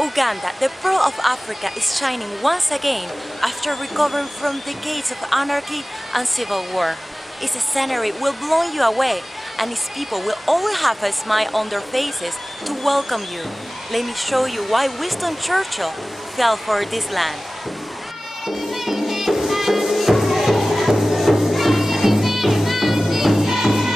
Uganda, the pearl of Africa, is shining once again after recovering from decades of anarchy and civil war. Its scenery will blow you away, and its people will always have a smile on their faces to welcome you. Let me show you why Winston Churchill fell for this land.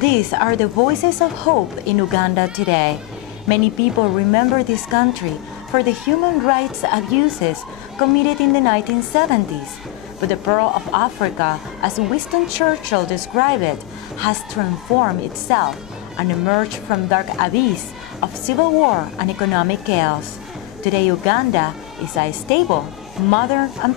These are the voices of hope in Uganda today. Many people remember this country for the human rights abuses committed in the 1970s. But the Pearl of Africa, as Winston Churchill described it, has transformed itself and emerged from dark abyss of civil war and economic chaos. Today, Uganda is a stable, modern and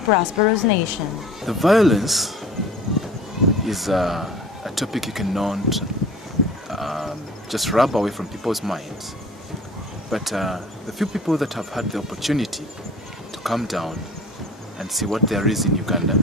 prosperous nation. The violence is a topic you cannot just rub away from people's minds. But the few people that have had the opportunity to come down and see what there is in Uganda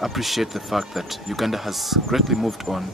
appreciate the fact that Uganda has greatly moved on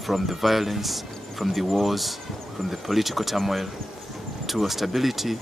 from the violence, from the wars, from the political turmoil, to a stability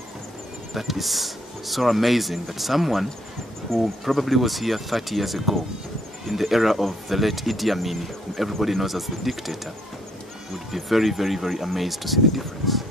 that is so amazing that someone who probably was here 30 years ago, in the era of the late Idi Amin, whom everybody knows as the dictator, would be very, very, very amazed to see the difference.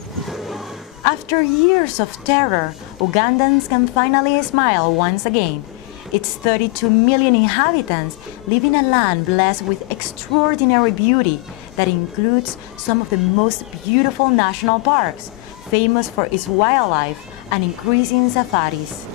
After years of terror, Ugandans can finally smile once again. Its 32 million inhabitants live in a land blessed with extraordinary beauty that includes some of the most beautiful national parks, famous for its wildlife and increasing safaris.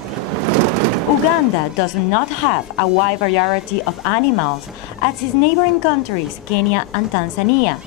Uganda does not have a wide variety of animals as its neighboring countries, Kenya and Tanzania.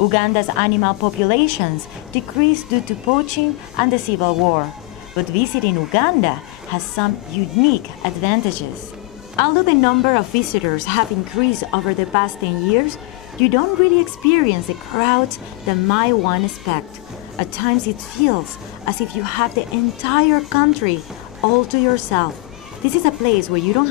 Uganda's animal populations decreased due to poaching and the civil war, but visiting Uganda has some unique advantages. Although the number of visitors have increased over the past 10 years, you don't really experience the crowds that might one expect. At times it feels as if you have the entire country all to yourself. This is a place where you don't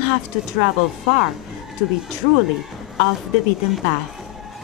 have to travel far to be truly off the beaten path.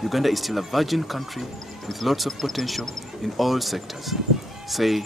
Uganda is still a virgin country with lots of potential in all sectors. Say,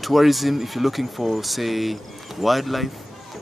tourism, if you're looking for, say, wildlife,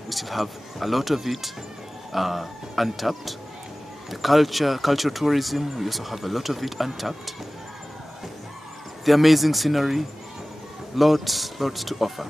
we still have a lot of it untapped. The cultural tourism, we also have a lot of it untapped. The amazing scenery, lots to offer.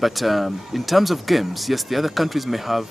But in terms of games, yes, the other countries may have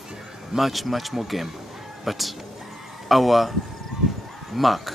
much more game. But our mark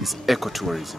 is ecotourism.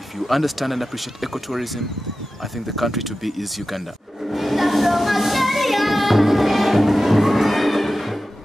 If you understand and appreciate ecotourism, I think the country to be is Uganda.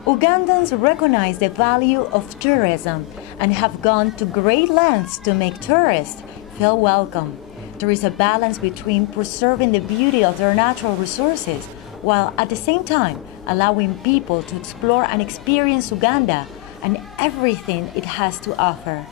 Ugandans recognize the value of tourism and have gone to great lengths to make tourists feel welcome. There is a balance between preserving the beauty of their natural resources while at the same time allowing people to explore and experience Uganda and everything it has to offer.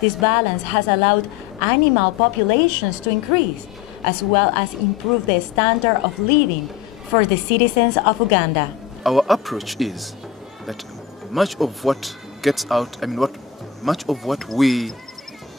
This balance has allowed animal populations to increase, as well as improve the standard of living for the citizens of Uganda. Our approach is that much of what we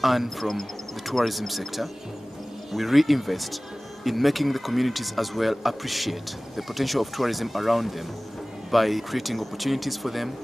earn from the tourism sector, we reinvest in making the communities as well appreciate the potential of tourism around them by creating opportunities for them,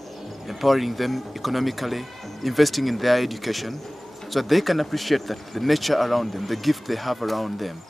empowering them economically, investing in their education, so that they can appreciate that the nature around them, the gift they have around them.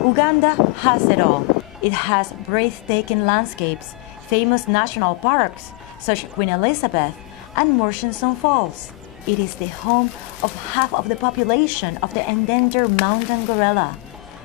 Uganda has it all. It has breathtaking landscapes, famous national parks, such as Queen Elizabeth and Murchison Falls. It is the home of half of the population of the endangered mountain gorilla,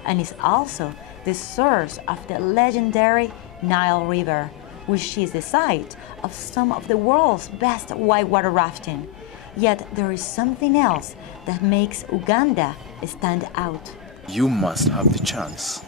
and is also the source of the legendary Nile River, which is the site of some of the world's best whitewater rafting. Yet there is something else that makes Uganda stand out. You must have the chance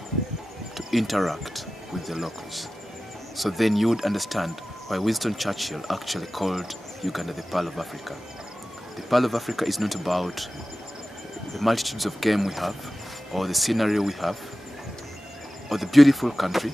to interact with the locals. So then you would understand why Winston Churchill actually called Uganda the Pearl of Africa. The Pearl of Africa is not about the multitudes of game we have, or the scenery we have, or the beautiful country.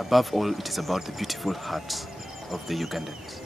above all, it is about the beautiful hearts of the Ugandans.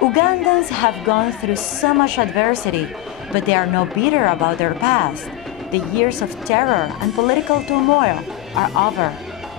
Ugandans have gone through so much adversity, but they are no bitter about their past. The years of terror and political turmoil are over.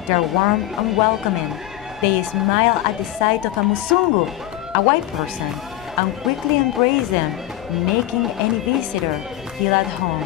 They're warm and welcoming. They smile at the sight of a Musungu, a white person, and quickly embrace them, making any visitor feel at home.